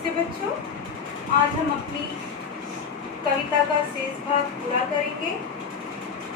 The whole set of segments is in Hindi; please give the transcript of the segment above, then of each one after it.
नमस्ते बच्चों, आज हम अपनी कविता का शेष भाग पूरा करेंगे।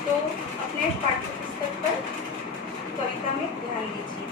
तो अपने पाठ्य पुस्तक पर कविता में ध्यान दीजिए।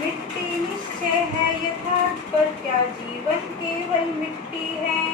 मिट्टी निश्चय है यथार्थ, पर क्या जीवन केवल मिट्टी है।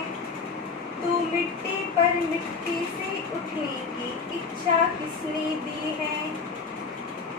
तू मिट्टी पर मिट्टी से उठने की इच्छा किसने दी है।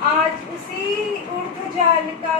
आज उसी ऊर्ध्वजाल का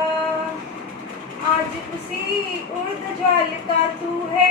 तू है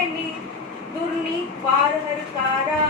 दुर्निवार हरकारा।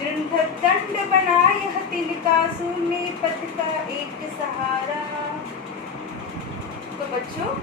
दंड बना यह तिनका शून्य पथ का एक सहारा। तो बच्चों,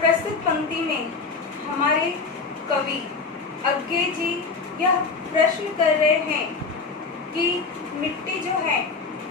प्रस्तुत पंक्ति में हमारे कवि अज्ञे जी यह प्रश्न कर रहे हैं कि मिट्टी जो है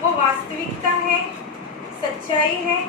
वो वास्तविकता है, सच्चाई है,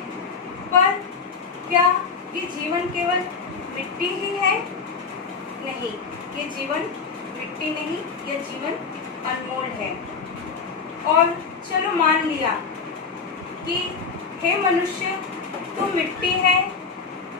पर क्या ये जीवन केवल मिट्टी ही है? नहीं, ये जीवन मिट्टी नहीं, यह जीवन अनमोल है। और चलो मान लिया कि हे मनुष्य, तू मिट्टी है,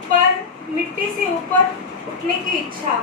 पर मिट्टी से ऊपर उठने की इच्छा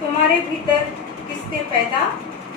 तुम्हारे भीतर किसने पैदा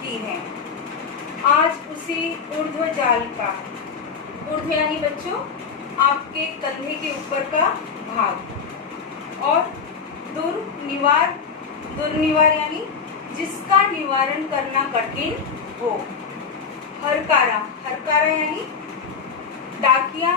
की है। आज उसी ऊर्ध्वजाल का, ऊर्ध्व यानी बच्चों आपके कंधे के ऊपर का भाग, और दुर्निवार यानी जिसका निवारण करना कठिन हो। हरकारा यानी डाकिया,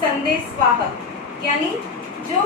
संदेशवाहक यानी जो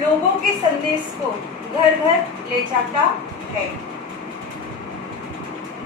लोगों के संदेश को घर घर ले जाता है।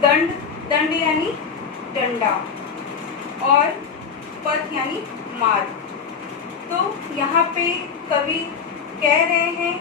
दंड यानी डंडा, और पथ यानी मार्ग। तो यहाँ पे कवि कह रहे हैं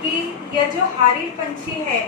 कि यह जो हारिल पंछी है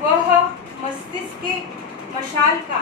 वह मस्तिष्क के मशाल का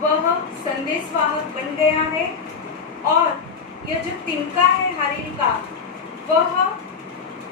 वह संदेशवाहक बन गया है, और यह जो तिनका है हारिल का वह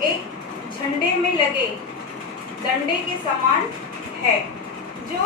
एक झंडे में लगे डंडे के समान है, जो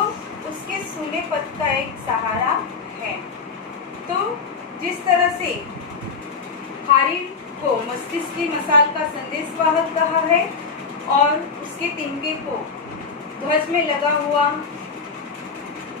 उसके सूने पथ का एक सहारा है। तो जिस तरह से हारिल को मस्तिष्क की मशाल का संदेशवाहक कहा है और उसके तिनके को ध्वज में लगा हुआ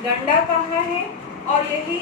डंडा कहा है, और यही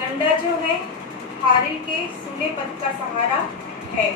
डंडा जो है हारिल के सूने पथ का सहारा है।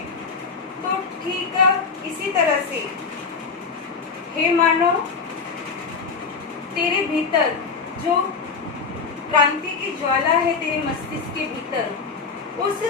तो ठीक इसी तरह से हे मानव, तेरे भीतर जो क्रांति की ज्वाला है तेरे मस्तिष्क के भीतर, उस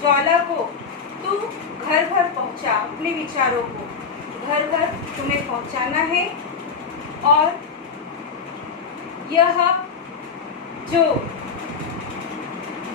ज्वाला को तू घर घर पहुंचा। अपने विचारों को घर घर तुम्हें पहुंचाना है, और यह जो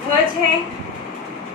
ध्वज है,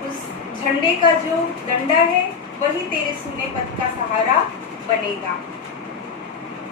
उस झंडे का जो डंडा है, वही तेरे सूने पथ का सहारा बनेगा।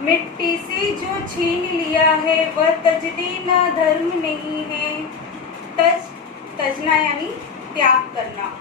मिट्टी से जो छीन लिया है वह तज देना धर्म नहीं है। तजना यानी त्याग करना।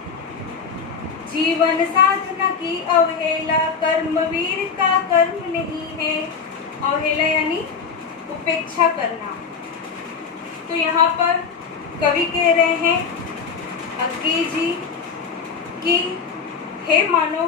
जीवन साधना की अवहेला कर्मवीर का कर्म नहीं है। अवहेला यानी उपेक्षा करना। तो यहाँ पर कवि कह रहे हैं अज्ञे जी कि हे मानव,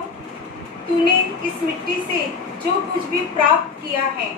तूने इस मिट्टी से जो कुछ भी प्राप्त किया है,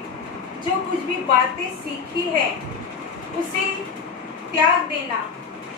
जो कुछ भी बातें सीखी है, उसे त्याग देना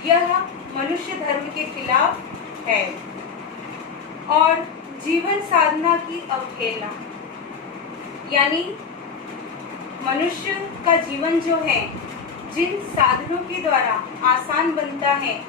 यह मनुष्य धर्म के खिलाफ है। और जीवन साधना की अवहेलना यानी मनुष्य का जीवन जो है, जिन साधनों के द्वारा आसान बनता है,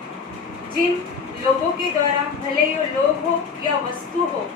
जिन लोगों के द्वारा, भले ये लोग हो या वस्तु हो,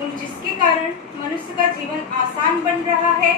उन जिसके कारण मनुष्य का जीवन आसान बन रहा है,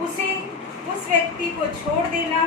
उस व्यक्ति को छोड़ देना,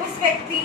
उस व्यक्ति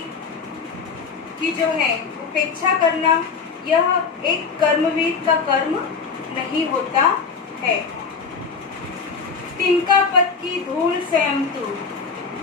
की जो है उपेक्षा करना, यह एक कर्मवीर का कर्म नहीं होता है। तिनका पद की धूल स्वयं तू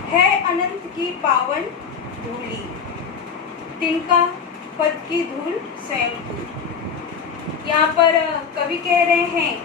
है अनंत की पावन धूली। तिनका पद की धूल स्वयं तू। यहाँ पर कवि कह रहे हैं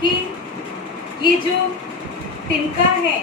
कि ये जो तिनका है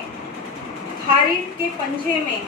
हारिल के पंजे में,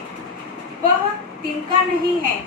वह तिनका नहीं है,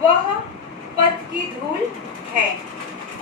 वह पद की धूल है,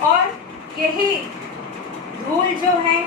और यही धूल जो है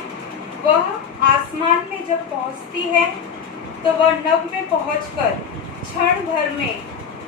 वह आसमान में जब पहुंचती है तो वह नभ में पहुंचकर क्षण भर में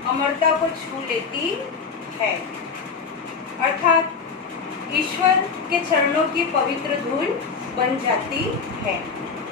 अमरता को छू लेती है, अर्थात ईश्वर के चरणों की पवित्र धूल बन जाती है।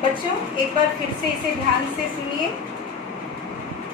बच्चों एक बार फिर से इसे ध्यान से सुनिए।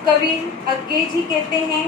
कवि अज्ञे जी कहते हैं,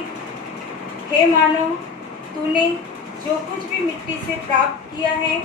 हे मानव, तूने जो कुछ भी मिट्टी से प्राप्त किया है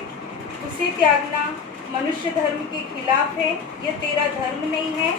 उसे त्यागना मनुष्य धर्म के खिलाफ है, यह तेरा धर्म नहीं है।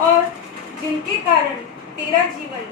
और जिनके कारण तेरा जीवन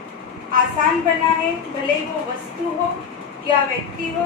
आसान बना है, भले ही वो वस्तु हो या व्यक्ति हो,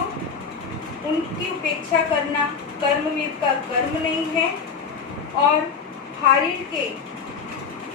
उनकी उपेक्षा करना कर्मवीर का कर्म नहीं है। और हारिल के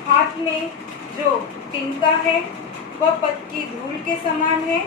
हाथ में जो तिनका है वह पद की धूल के समान है,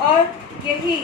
और यही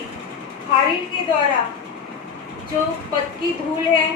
हारिल के द्वारा जो पद की धूल है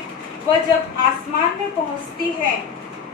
वह जब आसमान में पहुंचती है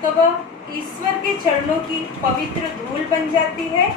तो वह ईश्वर के चरणों की पवित्र धूल बन जाती है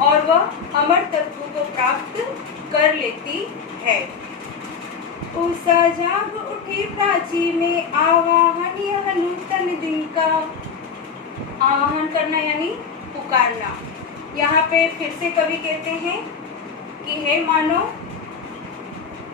और वह अमर तत्व को प्राप्त कर लेती है। उषा जाग उठी प्राची में आवाहन, यह नूतन दिन का आवाहन करना यानी पुकारना। यहाँ पे फिर से कवि कहते हैं कि हे मानो,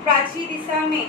प्राची दिशा में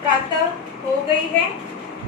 प्रातः हो गई है,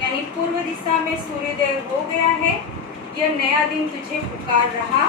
यानी पूर्व दिशा में सूर्योदय हो गया है, यह नया दिन तुझे पुकार रहा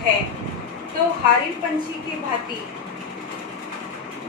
है। तो हारिल पंछी की भांति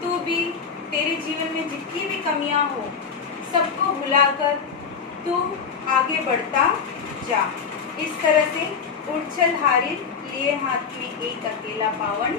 तू भी, तेरे जीवन में जितनी भी कमियां हो सबको भुलाकर तू आगे बढ़ता जा। इस तरह से उड़ चल हारिल, लिए हाथ में एक अकेला पावन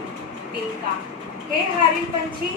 तिनका। हे हारिल पंछी,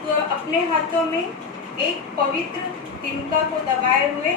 तो अपने हाथों में एक पवित्र तिनका को दबाए हुए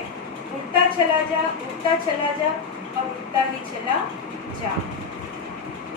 उड़ता चला जा, उड़ता चला जा और उड़ता ही चला जा।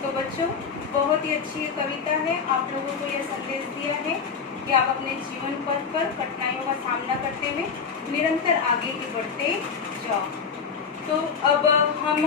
तो बच्चों बहुत ही अच्छी कविता है। आप लोगों को यह संदेश दिया है कि आप अपने जीवन पथ पर कठिनाइयों का सामना करते हुए निरंतर आगे ही बढ़ते जाओ। तो अब हम